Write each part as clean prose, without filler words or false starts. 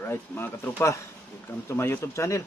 Alright mga katropa, welcome to my YouTube channel.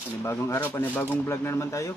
Panibagong araw, panibagong vlog na naman tayo.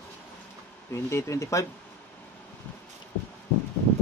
2025.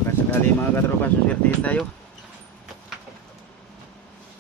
Baka sakali mga katropa, suswertihin tayo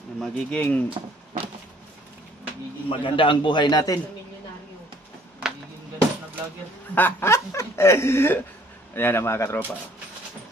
na magiging maganda ang buhay natin. Magiging ganap na vlogger. Ayan na mga katropa.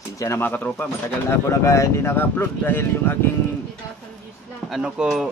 Sinsya na mga katropa, matagal na ako hindi naka-upload dahil yung aking ano ko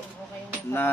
na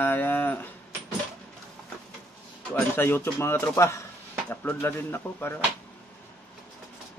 sa YouTube mga katropa. Upload lang din ako para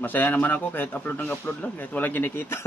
masaya naman ako kahit upload lang kahit walang kinikita.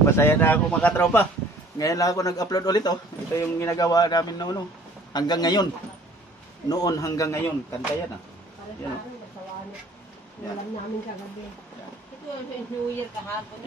Masaya na ako mga katropa. Ngayon lang ako nag-upload ulit oh. Ito yung ginagawa namin noon hanggang ngayon. Noon hanggang ngayon, kanta yan ah. Yan oh. Yan.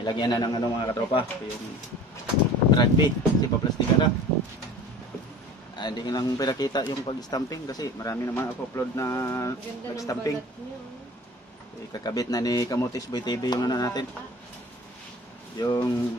Ilagyan na ng ano mga katropa, yung rugby, kasi paplastika na. Hindi ko lang pinakita yung pag-stamping kasi marami naman ako upload na pag-stamping. Kakabit na ni Kamutis Boy TV yung ano natin. Yung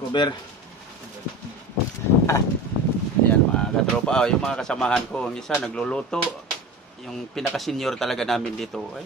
cover. Ayan mga katropa, yung mga kasamahan ko, ang isa nagluluto. Yung pinaka-senior talaga namin dito ay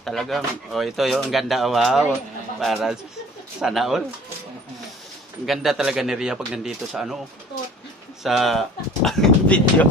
talagang, ito yung ang ganda, wow, para sana all. Ang ganda talaga ni Ria pag nandito sa ano, sa video.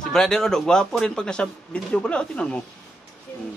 Si Brother Odo, gwapo rin pag nasa video pala, tingnan mo.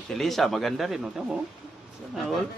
Si Lisa, maganda rin, tingnan mo. Sana all.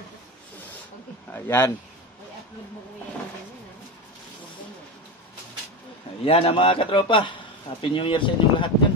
Ayan. Ayan na mga katropa. Happy New Year sa inyong lahat dyan.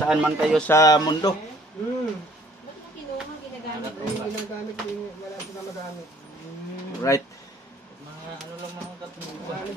Saan man kayo sa mundo. Right. Mga ano lang mga katulungan.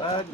Pag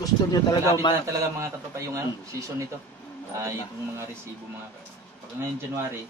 gusto niyo talaga talaga mga katropa yung ano, season nito. Itong mga resibo mga pag ngayon January,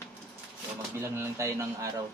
so magbilang na lang tayo ng araw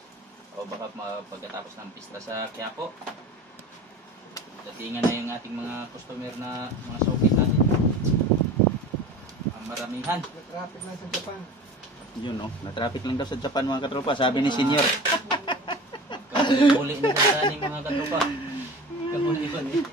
o baka pagkatapos ng pista sa Quiapo. Datingan na yung ating mga customer na mga showcase natin. Ang maramihan. Na-traffic lang sa Japan. yun na-traffic lang daw sa Japan mga katropa, sabi ni Senior. Kahuli na sa ating mga katropa. Kahuli ko eh.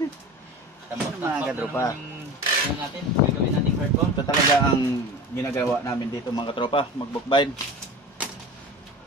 Mga katropa. Yung natin, gagawin nating hardball. Ito talaga ang ginagawa namin dito mga katropa, mag-bookbind.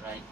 Right.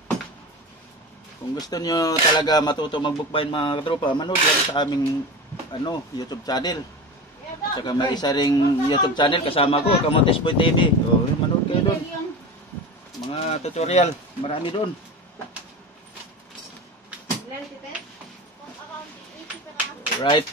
Kung gusto nyo talaga matuto mag-bookbind mga katropa, manood lang sa aming YouTube channel. At saka may isa ring YouTube channel kasama ko, Kamutis Boy TV. So, manood kayo doon. Mga tutorial, marami doon. Right.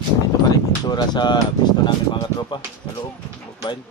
Ito pa rin itsura sa pisto namin mga katropa sa loob, bookbind.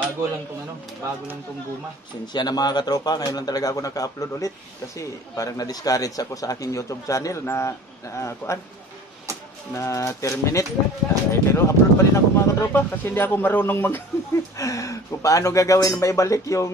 Bago lang tong guma. Sinsya na mga katropa, ngayon lang talaga ako naka-upload ulit kasi parang na-discourage ako sa aking YouTube channel na terminate. Pero upload pa rin ako mga katropa kasi hindi ako marunong kung paano gagawin na maibalik yung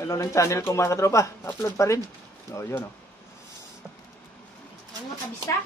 ng channel ko mga katropa. Upload pa rin. Yun Ang kabisdak.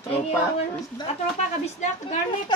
Katropa. Katropa, kabisdak, garlic.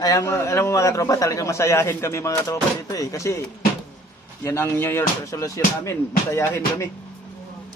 Alam mo mga katropa, talagang masayahin kami mga katropa dito kasi yan ang New Year's resolution namin, masayahin kami.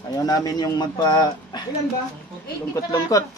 Ayaw namin yung lungkot-lungkot.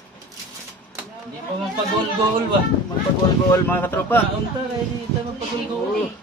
Hindi pa magpagol-gol ba? Magpagol-gol mga katropa. Unta kaya hindi tayo magpagol-gol.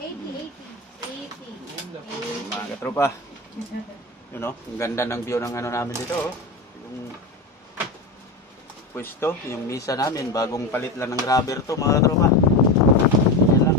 80. Mga katropa. Yun ang ganda ng view ng namin dito yung pwesto, yung misa namin, bagong palit lang ng rubber to mga katropa. Yan lang.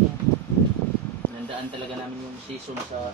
Nandaan talaga namin yung season sa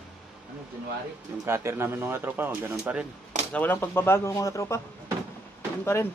January. Yung cutter namin mga katropa, ganun pa rin. Basta walang pagbabago mga katropa. Ganun pa rin.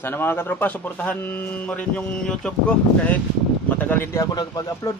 Sana mga katropa, suportahan mo rin yung YouTube ko kahit matagal hindi ako nagpag-upload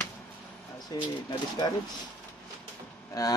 kasi na-discourage.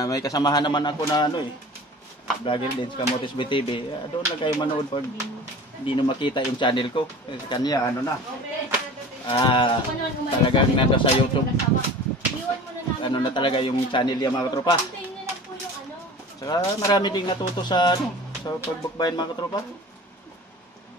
May kasamahan naman ako na vlogger din sa Kamutis Boy TV. Doon na kayo manood pag hindi na makita yung channel ko. Sa kanya talagang nando sa YouTube. Na talaga yung channel niya mga katropa. Saka marami ding natuto sa pag-bookbind mga katropa.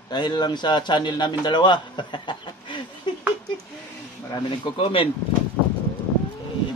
Dahil lang sa channel namin dalawa. Marami nagko-comment.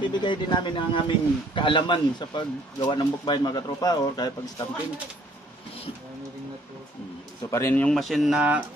Ibibigay din namin ang aming kaalaman sa paggawa ng bookbind mga katropa o kaya pag-stamping. Ito pa rin yung machine na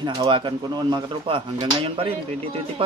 hinahawakan ko noon mga katropa. Hanggang ngayon pa rin, 2025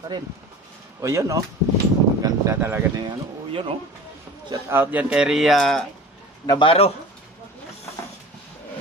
pa rin. O yun o. Ang ganda talaga na yan. O yun o. Shout out yan kay Ria Navarro.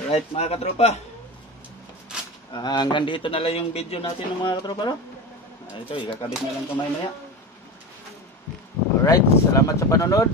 Alright mga katropa. Hanggang dito na lang yung video natin ng mga katropa no? Ito, ikakabit na lang kamay maya. Alright, salamat sa panonood.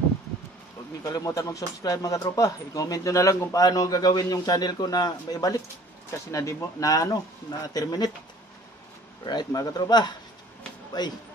Huwag niyo kalimutan mag-subscribe mga katropa. I-comment nyo na lang kung paano gagawin yung channel ko na maibalik. Kasi na terminate. Alright mga katropa. Bye.